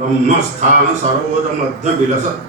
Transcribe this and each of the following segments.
ब्रह्मस्थान सरोज मध्य विलसत्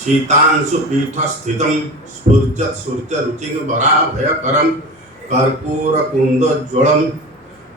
शीतांशु पीठ स्थितं स्फुर्जत् सूर्य रुचिं वराभयकरं कर्पूर कुंदज्वलं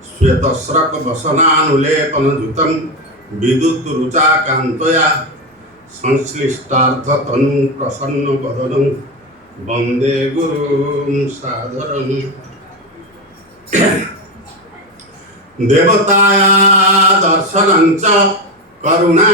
श्वेतस्रक वसनानुलेपनजुतं विद्युत् रुचा कान्तया संश्लिष्टार्थ तनु प्रसन्न वदनं वंदे गुरुं सादरं। देवताया दर्शनं च करुणा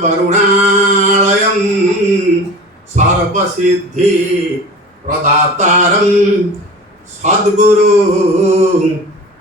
वरुणालयं सर्वसिद्धि प्रदातारं सद्गुरु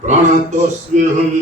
प्रणतोस्म्यहम्।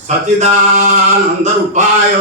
सच्चिदानंद रूपाय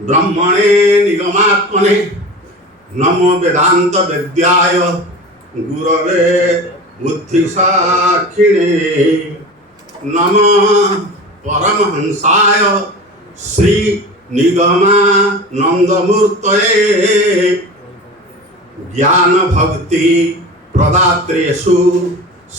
ब्रह्मणे निगमात्मने नमो वेदांत वेद्याय गुरवे बुद्धिसाक्षिणे नमः परमहंसाय श्री निगमानंदमूर्तये ज्ञान भक्ति प्रदात्रेषु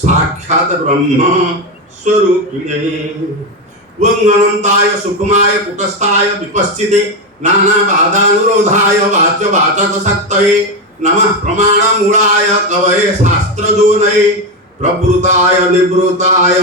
साक्षात् ब्रह्म स्वरूपिणे वंगनंताय सुकुमाय कुटस्थाय विपश्चिते नाना बाधानुरोधाय वाच्य वाचक शक्तये नमः प्रमाण मूलाय कवये शास्त्रजोनये प्रवृताय निवृताय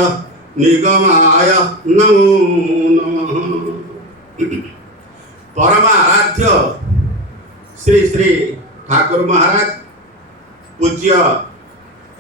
निगमाय नमो नमः। परम आराध्य श्री श्री ठाकुर महाराज पूज्य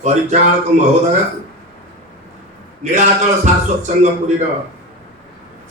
परिचालक महोदय नीलाचल शाश्वत संघपुरी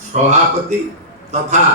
सभापति तथा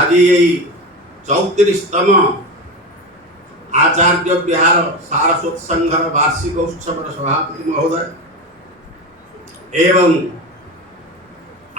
आज यही 34तम आचार्य विहार सारस्वत संघर वार्षिक उत्सव सभापति महोदय एवं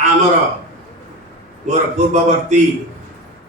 आमर मोर पूर्ववर्ती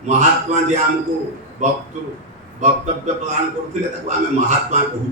महात्मा जी आमको वक्तव्य प्रदान करथिले ताको आमे महात्मा कहू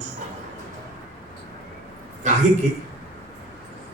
कहीं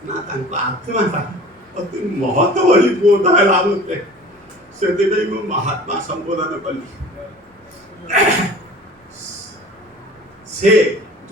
ना तांको आत्मा अति महत बोली बोध है मते से महात्मा संबोधन कली से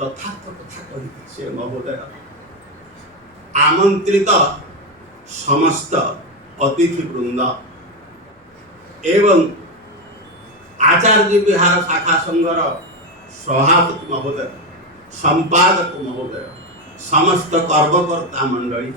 यथार्थ कथा कही से महोदय आमंत्रित समस्त अतिथि वृंद एवं आचार्य विहार शाखा संघर सभापति महोदय संपादक महोदय समस्त कर्मकर्ता मंडली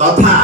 तथा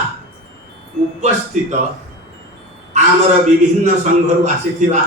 उपस्थित आमर विभिन्न संघरु आसीथिबा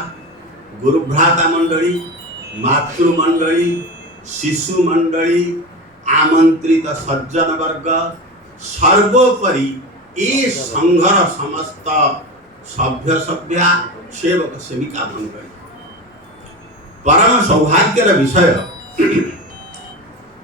गुरुभ्राता मंडली मातृमंडली शिशु मंडली आमंत्रित सज्जन वर्ग सर्वोपरि ए संघर समस्त सभ्य सभ्या सेवक सेविका मंडली परम सौभाग्यर विषय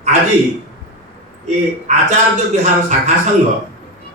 आज ये आचार्य विहार शाखा संघ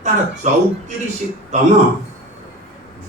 तार 34तम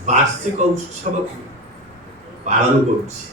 वार्षिक उत्सव को पालन करुछि।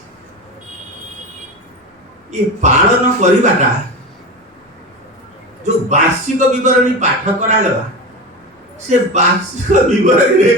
ये पालन करिबाटा जो वार्षिक विवरणी पाठ करा गला से वार्षिक विवरणी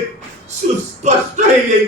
सुस्पष्ट हो जाई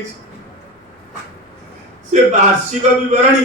से वार्षिक विवरणी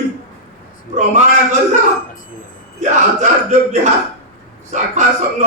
प्रमाण करला या आचार्य विहार शाखा संघ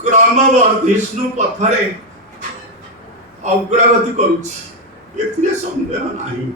क्रमवर्धिष्णु पथरे अग्रगति करुछि एथिरे संदेह नाही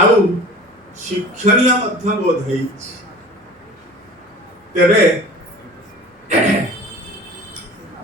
आउ शिक्षणीय मध्य बोध होइछि। तेरे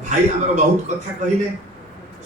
भाई आमर बहुत कथा कहिले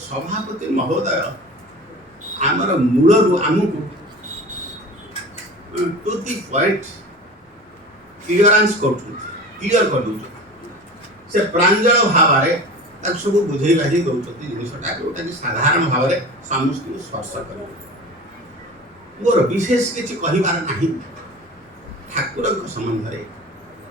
सभापति महोदय आमर मूलरू आमको to the point clearance clear कर दउछ से प्रांजल भाव में सब बुझे बाझी दौरान जिनटा जोटा कि साधारण भाव में समस्त स्पर्श कर मोर विशेष किसी कहबार नहीं ठाकुर संबंध में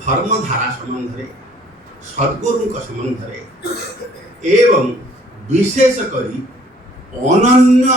धर्मधारा संबंध में सद्गुरु संबंध में एवं विशेषकर अनन्य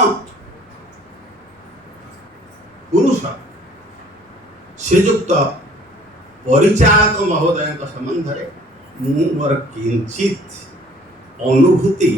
पुरुष श्रीजुक्त परिचालक महोदय संबंध में मोर किंचित अनुभूति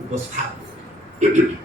उपस्थापन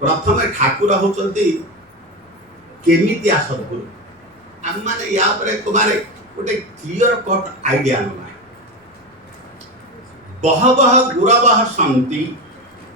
प्रथम ठाकुर होचंती केमितिया सद्गुरु आम माने या गोटे क्लियर कट आइडिया ना बहवः गुरवः सन्ति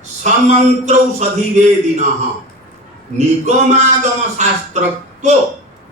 समन्त्रौषधि वेदिनः निगमागम शास्त्रत्व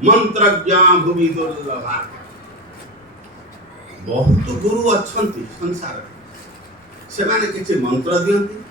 मंत्रज्ञा भूमि दुर्लभा। बहुत गुरु अछंती संसार से माने किछि मंत्र दियंती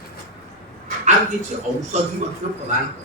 आ किछि औषधि मध्य प्रदान करते,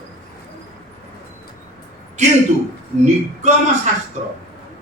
किंतु निगम शास्त्र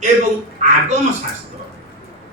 एवं आगम शास्त्र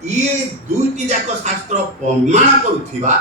ये दुईटी जाक शास्त्र प्रमाण करुथिबा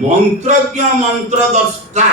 मंत्रज्ञ मंत्रद्रष्टा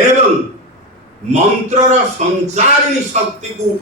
एवं मंत्रर संचारिणी शक्ति को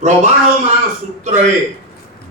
प्रवाहमान सूत्र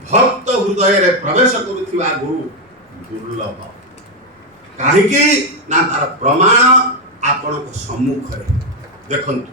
भक्त हृदय रे प्रवेश करुथिबा गुरु दुर्लभ। काहेकि ना तार प्रमाण आपण को सम्मुख रे देखंतु।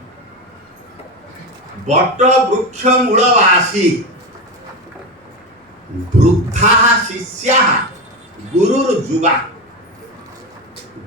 बट वृक्ष मूलवासी वृद्धा शिष्या गुरुर्जुवा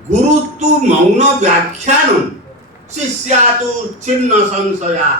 गुरु तु मौन व्याख्यान शिष्या तो चिन्ह संशया।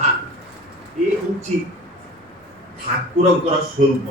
ये होची ठाकुरଙ୍କର स्वरूप।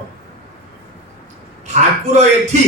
ठाकुर एठी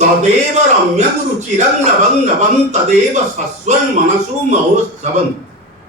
तदेव रम्य गुरु चिरंगवंगवं तदेव सस्वन मनसु महोत्सवं।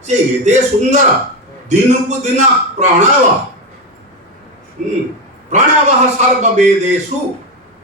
से एते सुंदर दिनकु दिन प्रणव प्रणव सर्व वेदेषु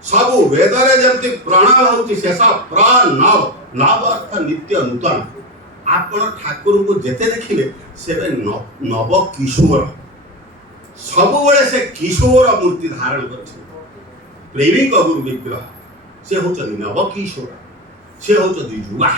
सबु वेदरे जमति प्रणव होची शेष प्रणव नव अर्थ नित्य नूतन। आपण ठाकुर को जेते देखिबे से नव किशोर सब बड़े से किशोर मूर्ति धारण कर प्रेमिक गुरु विग्रह से होचंदी नव किशोर से होचंदी युवा।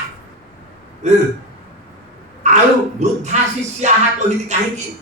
आउ वृद्धा शिष्या कहिली काहेकि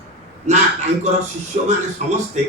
ना तांकर शिष्य माने समस्ते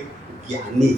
ज्ञानी।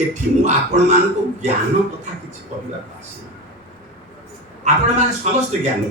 एठी मु आपण मान को ज्ञान कथा किछि कहला आसी। आपण माने समस्त ज्ञानी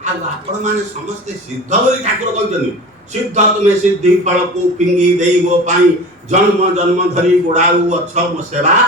आ आपण माने समस्त सिद्ध बोली ठाकुर कहजनी। सिद्ध तुम्हें सिद्धि फल को पिंगी देइबो पाई जन्म जन्म धरी गोड़ाऊ अछ मो सेवा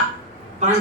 पाई।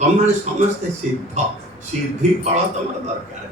तुम माने समस्त सिद्ध सिद्धि फल तमर दरकार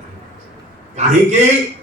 काहेकि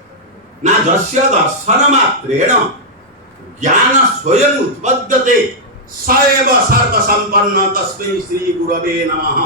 ना जस्य दर्शन मात्रेण ज्ञान स्वयं उत्पद्यते सएव सर्व संपन्न तस्मै श्री गुरवे नमः।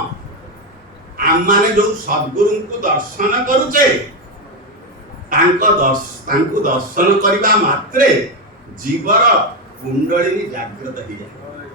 आम माने जो सद्गुरु को दर्शन करूचे तांको दर्शन करिबा मात्रे जीवर कुंडलिनी जागृत हो जाए।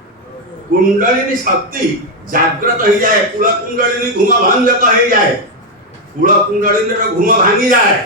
कुंडलिनी शक्ति जागृत हो जाए। कुल कुंडलिनी घुम भंजक हो जाए। कुल कुंडलिनी घुम भांगी जाए।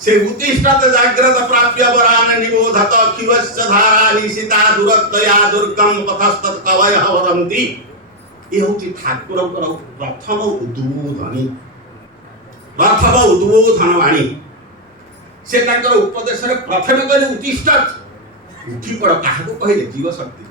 से उत्तिष्ठत जागृत प्राप्य वरान निबोधत खिवस्य धारा निशिता दुरत्तया दुर्गम पथस्तत कवयः वदन्ति। ये होची ठाकुरଙ୍କର प्रथम उद्बोधनी प्रथम उद्बोधन वाणी। से तांकर उपदेश रे प्रथम कहले उत्तिष्ठत उठी पड़ काहा को कहले जीव शक्ति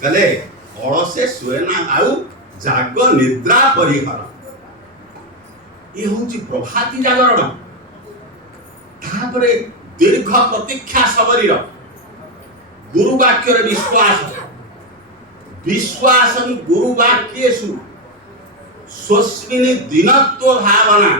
कहले अलसे सोएना आउ जाग निद्रा परिहर। ये होची प्रभाती जागरण। तापरे दीर्घ प्रतीक्षा शबरीर गुरु वाक्य रे विश्वास विश्वासं गुरु वाक्येषु स्वस्मिनि दिनत्व भावना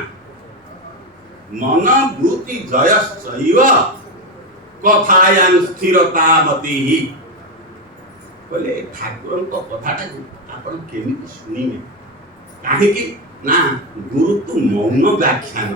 मन वृत्ति जयश्चैव कथायां स्थिरता मति। बोले ठाकुर को कथाटा आपण केमिति सुनिबे काहेकि ना गुरु तो मौन व्याख्यान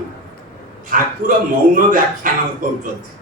ठाकुर मौन व्याख्यान करूछथि।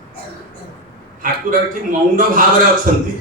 ठाकुर एठी मौन भाव रे अछंती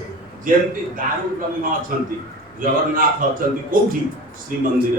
जेमति दारू ब्रह्म अछंती जगन्नाथ अछंती कोठी श्री मंदिर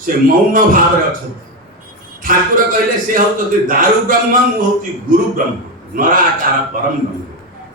से मौन भाव रे अछंती। ठाकुर कहले से होती दारू ब्रह्म मु होती गुरु ब्रह्म नराकार परम ब्रह्म।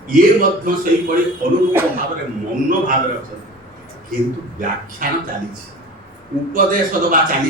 ये मध्य सही पड़ी अनुरूप भाव रे मौन भाव रे अछंती किंतु व्याख्यान चली उपदेश दबा चली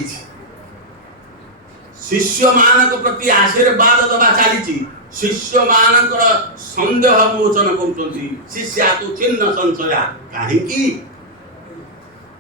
शिष्य मानक प्रति आशीर्वाद दबा चली शिष्य मानकर संदेह मोचन करुचंती। शिष्या तो चिन्ह संशया काहेकि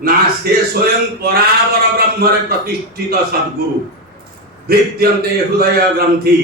ना से स्वयं परावर ब्रह्म रे प्रतिष्ठित सद्गुरु भिद्यन्ते हृदय ग्रंथि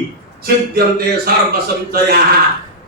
छिद्यन्ते सर्व संशयाः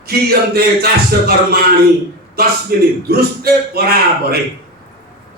क्षीयन्ते चास्य कर्माणि तस्मिन् दृष्टे परावरे।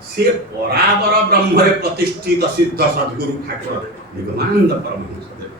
से परावर ब्रह्म रे प्रतिष्ठित सिद्ध सद्गुरु ठाकुर निगमानंद परमहंस देव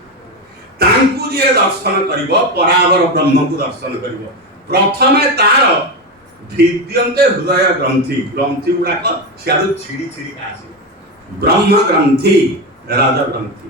तांकु जे दर्शन करिवो परावर ब्रह्म को दर्शन करिवो। प्रथमे तार भिद्यन्ते हृदय ग्रंथि ग्रंथि गुड़ाक सियाड़ू छिड़ी छिड़ी आसे ब्रह्म ग्रंथि राज ग्रंथि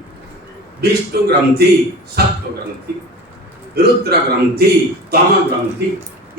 विष्णु ग्रंथि सत्व ग्रंथि रुद्र ग्रंथि तम ग्रंथि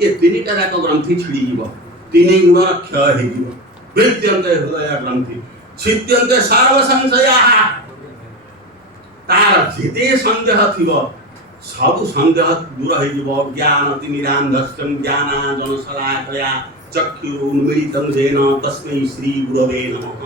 ये तीनटा जाक ग्रंथि छिड़ी जीव तीन गुण क्षय हो जीव भिद्यन्ते हृदय ग्रंथि छिद्यन्ते सर्व संशयाः तार जेते संदेह थिबो सब संदेह दूर हो ज्ञान तिमिरांधस्यं ज्ञानांजन शलाकया चक्षुरुन्मीलितं येन तस्मै श्री गुरवे नमः।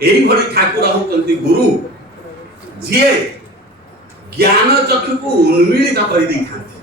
एही भली ठाकुर होतंती गुरु जे ज्ञान चक्षु को उन्मीलित कर दै थांती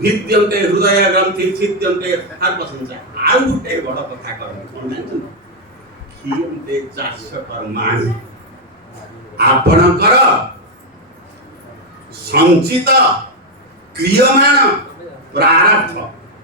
भिद्यन्ते हृदय ग्रंथि छिद्यन्ते सर्व संशय। आउ गुटे बड़ कथा करन कोन जानछन खियन्ते 400 कर्माणि आपणकर संचित क्रियमाण प्रारब्ध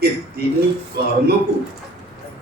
ये तीन कर्म को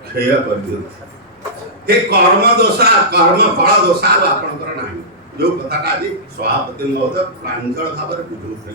क्षय कर दियंते। हे कर्म दोषा कर्म फल दोषा आपणकर नाही जो कथाटा आज सभापति महोदय प्रांजल भाव बुझुते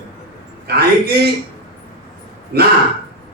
कहीं ना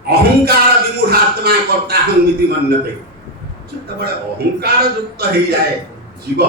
अहंकार विमूढ़ात्मा कर्ता हमिति मन्यते जतबे अहंकार युक्त हो जाए जीव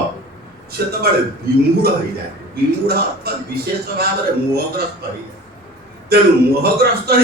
सेतबे विमूढ़ हो जाए विमूढ़ अर्थात विशेष भाव में मोहग्रस्त हो जाए तेणु मोहग्रस्त हो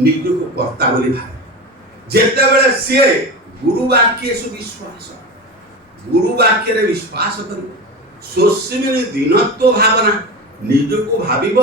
निज को कर्ता बोली भावे जेतेबेले सी गुरु वाक्य विश्वास गुरु वाक्य विश्वास कर सोस्मिन दीनत्व भावना निज को भाविब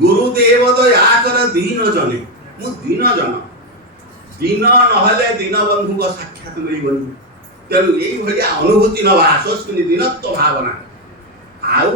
गुरुदेव दया कर दीन जने मु दीन जन दीन नहले दीन बंधु को साक्षात मिल बंधु तेणु यही भाया अनुभूति नवा सोस्मिन दीनत्व भावना आउ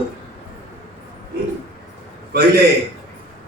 कहले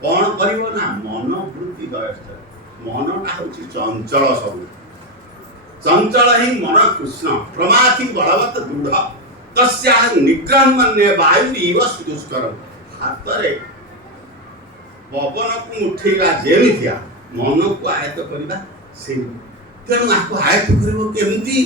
कौन करिवो ना मन वृत्ति दयस्थ मनटा हूँ चंचल सब चंचल ही मन कृष्ण प्रमाथि बलवत दृढ़ तस्या निग्रहण्य वायु इव सुदुष्कर हाथ में पवन को उठेगा जेमिथिया मन को आयत्त करवा से तेणु आपको आयत्त करिवो केमती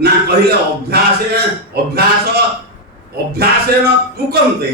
ना कहले अभ्यास अभ्यास अभ्यासेन तुकंते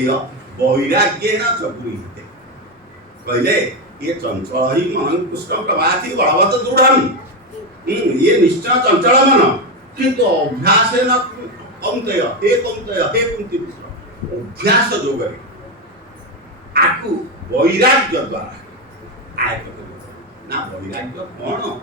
वैराग्येन चक्रुहिते कहले ये चंचल ही मन कृष्ण प्रभाति बलवत दृढ़ ये निश्चय चंचल मन किंतु अभ्यासेन कौंतेय हे कुंती अभ्यास जोगरे आकु वैराग्य द्वारा आयत्त कर ना वैराग्य कौन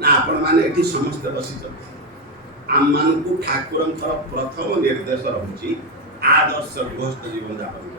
ना आपण माने एठी समस्त बसी आम मान को ठाकुर प्रथम निर्देश रही आदर्श गृहस्थ जीवन यापन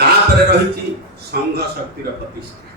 तापर रही संघ शक्तिर प्रतिष्ठा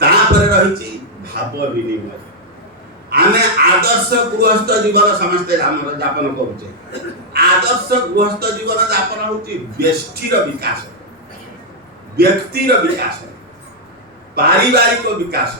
तापर रही भाव विनिमय आमे आदर्श गृहस्थ जीवन समस्ते यापन करुचे आदर्श गृहस्थ जीवन यापन होची व्यष्टिर विकास व्यक्तिर विकास पारिवारिक विकास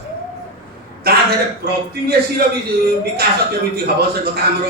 ताधरे प्रतिवेशी विकास केमिति हब से कथा हमर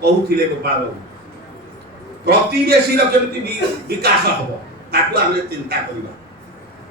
कहउथिले गोपाल बाबू प्रतिवेशी केमिति विकास हब ताकू आमे चिंता करिबा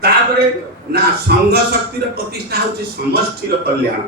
तापरे ना संघ शक्तिर प्रतिष्ठा होची समष्टिर कल्याण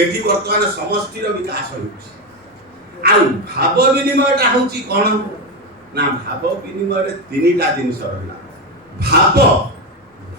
एठी वर्तमान समष्टिर विकास होची आ भाव विनिमयटा होची कोन ना भाव विनिमय तीनटा जिनिस रहला भाव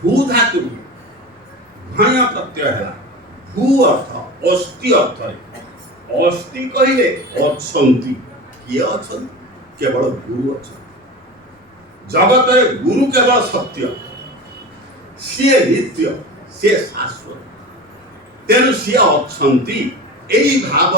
भू धातु भय प्रत्यय है भू अर्थ अस्ति अर्थ अस्ति कहले अछंती किए अछंती केवल गुरु अछंती जगत रे गुरु केवल सत्य सी नित्य सी शाश्वत तेणु सी अछंती एई भाव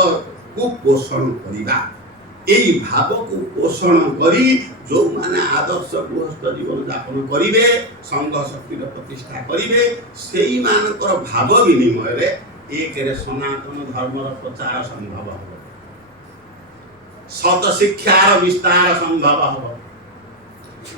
को पोषण करिबा एई भाव को पोषण करी जो माने आदर्श गृहस्थ जीवन यापन करिवे संघ शक्तिर प्रतिष्ठा करिवे सेई मानकर भाव विनिमय रे एक रे सनातन धर्मर प्रचार संभव हो सत शिक्षार विस्तार संभव हो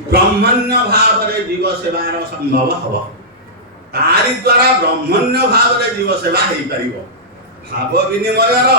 ब्रह्मण्य भाव रे जीव सेवार संभव हो तारि द्वारा ब्रह्मण्य भाव रे जीव सेवा हेई परिबो भाव विनिमयर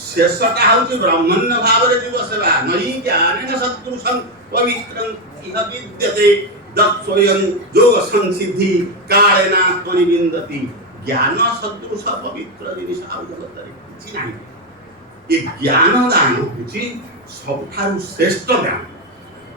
शेषटा हूँ ब्रह्मण्य भाव रे जीव सेवा नई ज्ञानेन सदृशं पवित्रं इह विद्यते दत्स्वयं योग संसिद्धि कालेनात्मनि विन्दति ज्ञान सदृश पवित्र जिनिस आ जगत रे किछि नाही ये ज्ञान दान होछि सबठारु श्रेष्ठ दान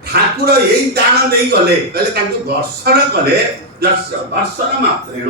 ठाकुर यही दान देई गले कहले ताकू दर्शन कले दर्शन मात्रेण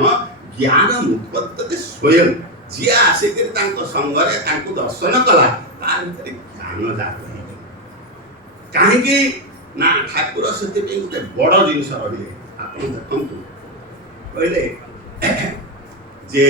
ज्ञान उत्पत्ति स्वयं जी आसिक संगरे दर्शन कला तार भीतर ज्ञान जात कहीं ना ठाकुर से गोटे बड़ जिन रही आप देखु कहले जे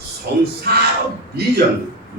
संसार बीज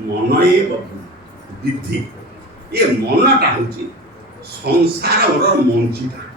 मन विधि ये मनटा हूँ संसार मंचीटा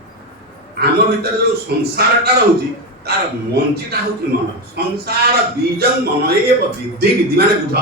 आम भीतर जो संसारटा रोचे तार मंचीटा हूँ मन संसार बीज मन ए विधि विधि माने बुझ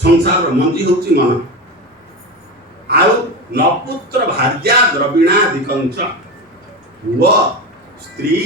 संसार मंची हूँ मन आउ नपुत्र भार्या द्रविणादिकंच पुओ स्त्री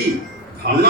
धन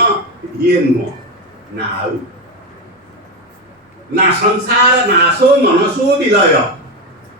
ये नुह ना आउ ना संसार नाशो मनसो विलय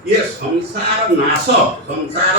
ये संसार नाश संसार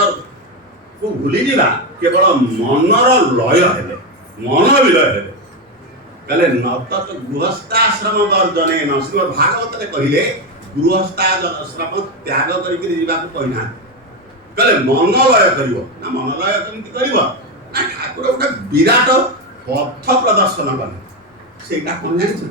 को भूली जा केवल मनर लय है मन विलय है कहले न तो गृहस्थाश्रम वर्जने न श्रीमद् भागवत कहले गृहस्थाश्रम त्याग करके कहना कहले मन लय कर मन लय कमी ना ठाकुर गोटे विराट पथ प्रदर्शन कले से कौन जान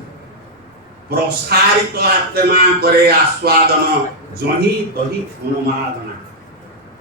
प्रसारित आत्मा करे आस्वादन जही तही अनुमादना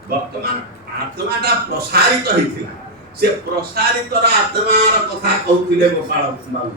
वर्तमान आत्माटा प्रसारित होता से प्रसारित आत्मार कथा कहते गोपाल बाबू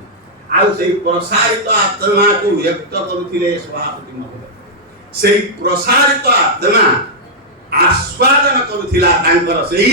आउ से प्रसारित आत्मा को व्यक्त करुले सभापति महोदय से प्रसारित आत्मा आस्वादन करुला से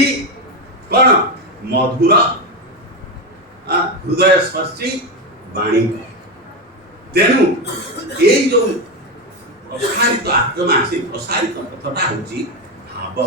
कौन मधुर हृदय स्पर्शी वाणी तेणु ये जो प्रसारित आत्मा से प्रसारित पथटा हूँ भाव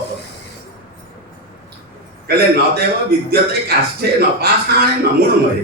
कहले न देव विद्यते काष्ठे न पाषाणे न मृण्मये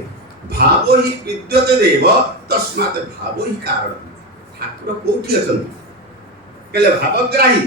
भाव ही विद्यते देव तस्मात् भाव ही कारण ठाकुर कोठी अछंती कहले भावग्राही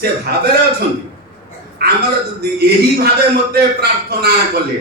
से भावेर अछंती आमर यही भावे मते प्रार्थना कले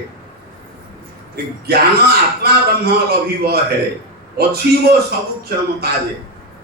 ज्ञान आत्मा ब्रह्म लभिब है अच्छी वो सब क्षमता जे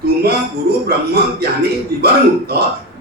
तुम गुरु ब्रह्म ज्ञानी जीवन मुक्त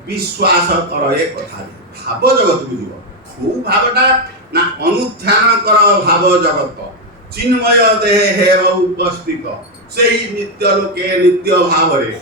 विश्वास कर ए कथा भाव जगत को जीव को भावटा ना अनुध्यान कर भाव जगत चिन्मय देह हेव उपस्थित से नित्य लोके नित्य भाव रे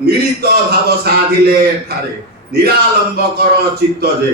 मिलित भाव साधिले ठारे निरालंब कर चित्त जे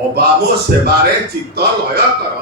अभाव सेवारे चित्त लय कर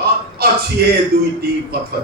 अच्छी ए दुईटी पथ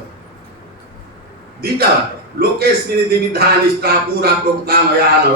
दीटा लोके स्मृति विधा निष्ठा पूरा प्रोक्ता मयान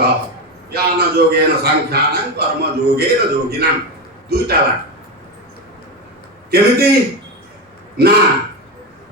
यान जोगेन सांख्यान कर्म जोगेन जोगिनाम दुईटा बात केमिति ना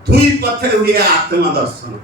दुई पथे हुए आत्मदर्शन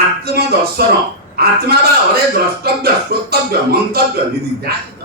आत्मदर्शन आत्मा बा अरे द्रष्टव्य श्रोतव्य मंतव्य निधिध्यासित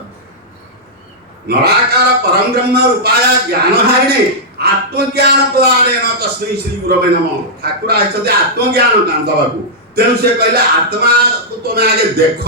नराकार परम ब्रह्म रूपाया ज्ञान हारिणे आत्मज्ञान प्रदान तस्मै श्री गुरवे नमः ठाकुर आइछते आत्मज्ञान कांदबाकू तेणु से कहले आत्मा को तुम आगे देख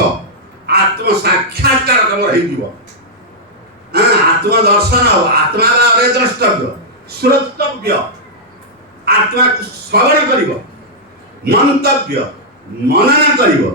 आत्म साक्षात्कार तुम रही आत्म दर्शन हो आत्मा अरे द्रष्टव्य श्रोतव्य आत्मा को श्रवण करिव मंतव्य मनन करिव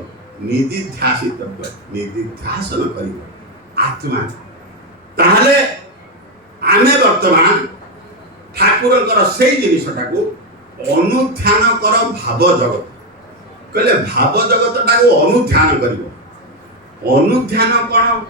निधिध्यासितव्य निधिध्यासन करिव आत्मा ताहले आमे वर्तमान ठाकुर से जिनटा को अनुध्यान कर भाव जगत कहले भाव जगत टाको अनुध्यान कर अनुध्यान कौन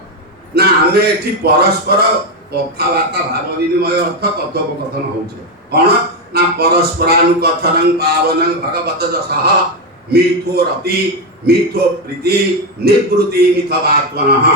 ना आम एठी परस्पर कथबार्ता भाव विनिमय अर्थ कथोपकथन होउछे कौन ना परस्परानुकथनं पावनं भगवत जसः मीठो रति मीठो प्रीति निवृत्ति मिथवात्मनः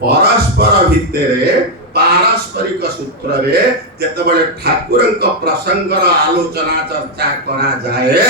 परस्पर भितरे पारस्परिक सूत्र रे जेतबळे ठाकुर प्रसंगर आलोचना चर्चा करा जाए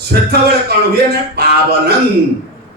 सेतबळे कौन हुए ना पावनं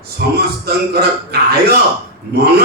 समस्तंकर काय मन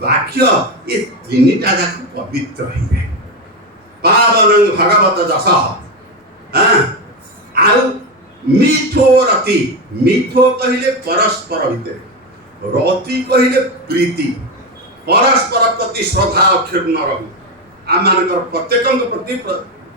वाक्य ये तीनटा जाक पवित्र हो जाए पावनं भगवत जसः आउ मीठो रति मीठो कहिले परस्पर भितरे रति कहिले प्रीति परस्पर प्रति श्रद्धा अक्षुण्ण रहू आम मानकर प्रत्येक प्रति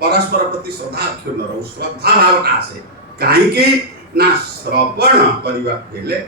परस्पर प्रति श्रद्धा अक्षुण्ण रहू श्रद्धा भावटा आसे कहीं ना श्रवण करने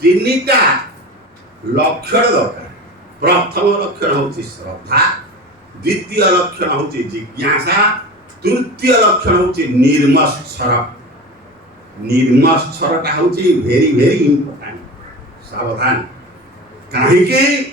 तीनटा लक्षण दरकार प्रथम लक्षण हूँ श्रद्धा द्वितीय लक्षण हूँ जिज्ञासा तृतीय लक्षण होची निर्मत्सर। निर्मत्सरटा होची भेरी भेरी इंपोर्टेंट, सावधान। कहीं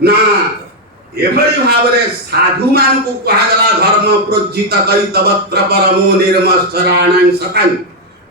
ना एभली भाव साधु मान को कहगला धर्म प्रोज्जित करितवत्र परमो निर्मत्सराणां सतं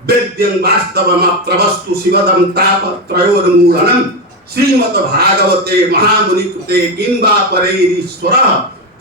वेद्यं वास्तवमत्र वस्तु शिवदं तापत्रयोन्मूलनम् श्रीमद् भागवते महामुनि कृते किंबा परैरीश्वर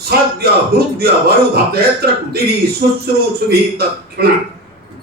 सद्य हृदय वरुधतेत्र कृतिः शुश्रूषुभिः तत्क्षण।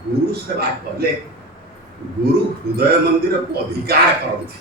गुरु सेवा कले गुरु हृदय मंदिर को अधिकार करती।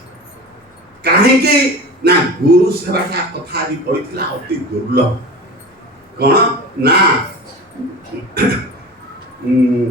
कहीं ना गुरु सेवाटा कथा भी पड़ता अति दुर्लभ। कौन ना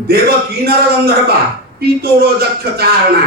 देव किन्नर गंधर्वा पीतोरो जक्ष चारणा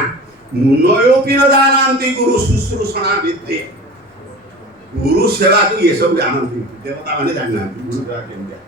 मुनयोपि न जानन्ति गुरु शुश्रूषणा विद्ये। गुरु सेवा को ये सब जानती, देवता माने जानती गुरु सेवा केमतिया।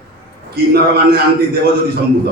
किन्नर माने जानती देवजोरी संबुध,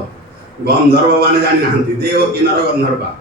गंधर्व माने जानती देव किन्नर गंधर्वा,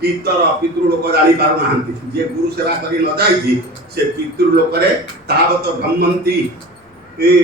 पितर पितृलोक जानी पार नाहंती। जे गुरु सेवा करी न जाई से पितृलोक रे तावत ब्रह्मंती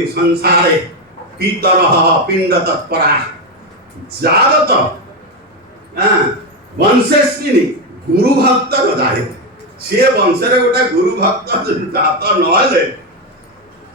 संसारे पितरः पिंड तत्परा जावत वंशस्विनी गुरु भक्त न जाए। से वंशरे गोटे गुरु भक्त जात नले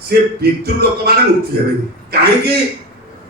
से पितृलोक माने मुक्ति हेबे। कहीं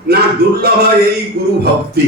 ना दुर्लभ यही गुरु भक्ति।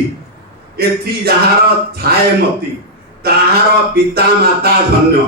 एथि जहार थाए मति ताहार पिता माता धन्य,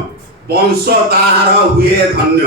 वंश ताहार हुए धन्य।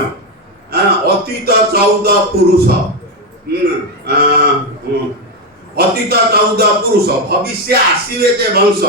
अतीत 14 पुरुष, अतीत 14 पुरुष भविष्य आसीबे जे वंश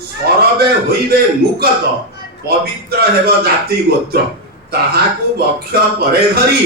सरबे होइबे मुकत पवित्र हेब जाति गोत्र। ताहाकु वक्ष परे धरी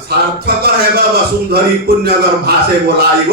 सार्थक हेब वसुंधरी पुण्य गर्भासे बोलाइब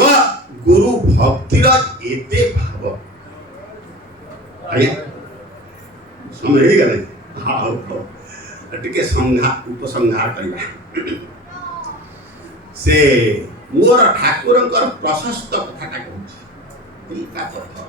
गुरु भक्तिर एते भाव। आज्ञा समय ही गले हाँ टिके उपसंहार करबा। से मोर ठाकुरंकर प्रशस्त कथाटा कहूँ। दुईटा पथ,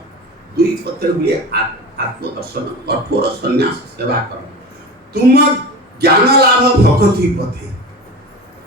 दुई पथ हुए आत्मदर्शन कठोर संन्यास सेवा कर। तुम ज्ञान लाभ भक्ति पथे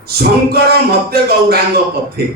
शंकर मते गौरांग पथे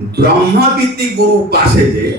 ब्रह्मवीति गुरु पासे जे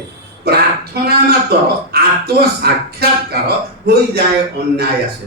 प्रार्थना मात्र आत्म साक्षात्कार हो जाए अन्याय से।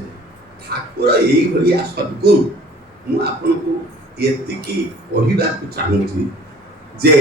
ठाकुर यही भलिया सद्गुरु मु आपनको एतिकी कहबाक चाहूँगी जे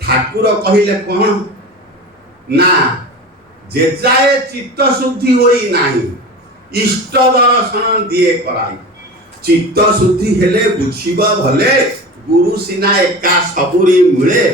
ठाकुर कहिले कौन ना जे जाए चित्त शुद्धि होई नाही इष्ट दर्शन दिए कराई। चित्त शुद्धि हेले बुझिब भले गुरु सिना एका सबुरी मिले।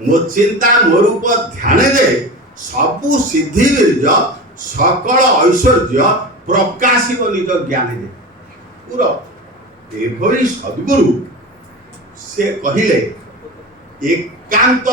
मो चिंता मो रूप ध्यान दे सबु सिद्धि बीर्ज सकल ऐश्वर्य प्रकाशिब निज ज्ञान दे। पूरा एभली सद्गुरु से कहिले एकांत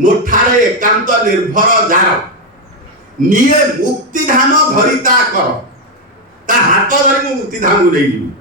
मोठारे एकांत निर्भर जार निये मुक्ति धाम धरिता कर ता हाथ धरी मुक्ति धाम ले जी।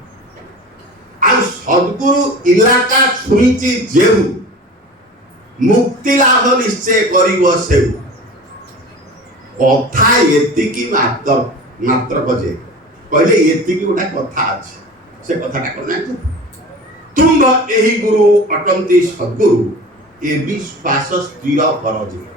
आ सद्गुरु इलाका छुईची जेहु मुक्ति लाभ निश्चय करिव सेहु। कथा एतिकी मात्र मात्र बजे कहले एतिकी गोटा कथा अछि। से कथाटा करना तुम एही गुरु अटंती सद्गुरु ए विश्वास स्थिर कर जे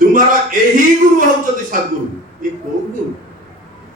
तुम्हारा एही गुरु होचती सद्गुरु। ए को गुरु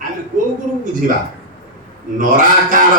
आमे को गुरु बुझिबा नराकार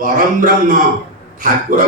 परम ब्रह्म ठाकुर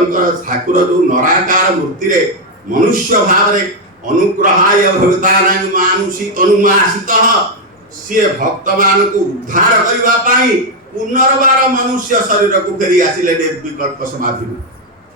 जो नराकार मूर्ति रे मनुष्य भाव रे अनुग्रहाय भगतानां मानुषी तनुमासितः से भक्त मान को उद्धार करबा पाई पुनर्बार मनुष्य शरीर को फेरी आसिले निर्विकल्प समाधि।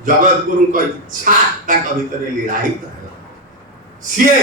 जगत गुरु को इच्छा ताक भितर लीलायित है। सीए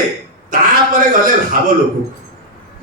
तापरे गले भाव लोक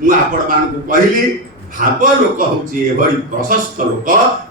मु आपण मान को कहली भाव लोक होची एभली प्रशस्त लोक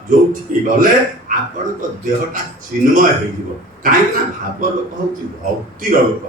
जोठी गले आपण को देहटा चिन्मय हे जीवो। काहे ना भाव लोक होची भक्ति लोक।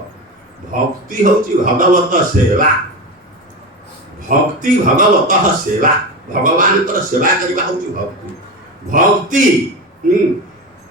भक्ति होची भगवत सेवा। भक्ति भगवत सेवा भगवान कर सेवा करबा होची भक्ति। भक्ति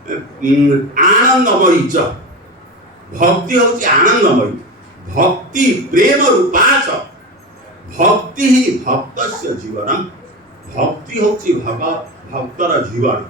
आनंदमयी च भक्ति होची आनंदमयी। भक्ति प्रेम रूपाच भक्ति ही भक्तस्य जीवन। भक्ति होची भक्तर जीवन।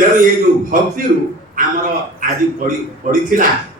तेणु ये जो भक्ति आमर आज पड़ी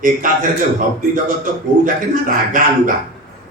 एकाथर के भक्ति जगत कौ जाके ना रागानुगा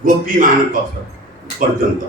गोपी मान पर्यंत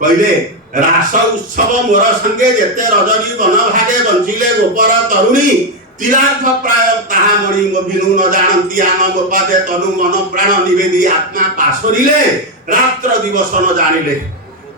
कहले रास उत्सव मोर संगे जेते रजनी बन भागे बंचिले गोपर तरुणी तीरार्थ प्राय ताहा मणि मोभिनु न जानती आन गोपादे तनु मन प्राण निवेदी आत्मा पाशरिले रात्र दिवस न जानिले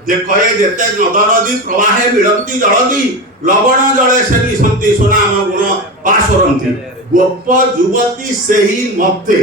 जे कहे जेते नद नदी प्रवाहे मिलंती जलदी लवण जले से मिशंती सुनाम गुण पाशरंती गोप युवती सेही मते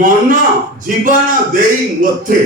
मन जीवन देई मते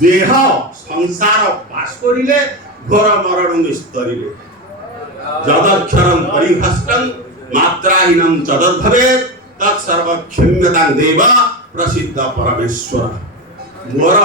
देह संसार पास करिले घोर मरण निस्तरिले जदक्षरम परिभष्टं मात्राहीनम तदद्भवे तत्सर्व क्षम्यतां देव प्रसिद्ध परमेश्वर मोर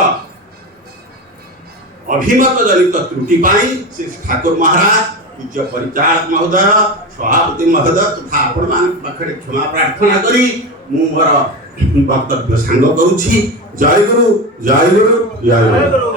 अभिमत जनित त्रुटि पाई श्री ठाकुर महाराज पूज्य परिचारक महोदय सभापति महोदय तथा आपण मान पाखरे क्षमा प्रार्थना करी मु मोर वक्तव्य सांग करूछि। जय गुरु जय गुरु जय गुरु।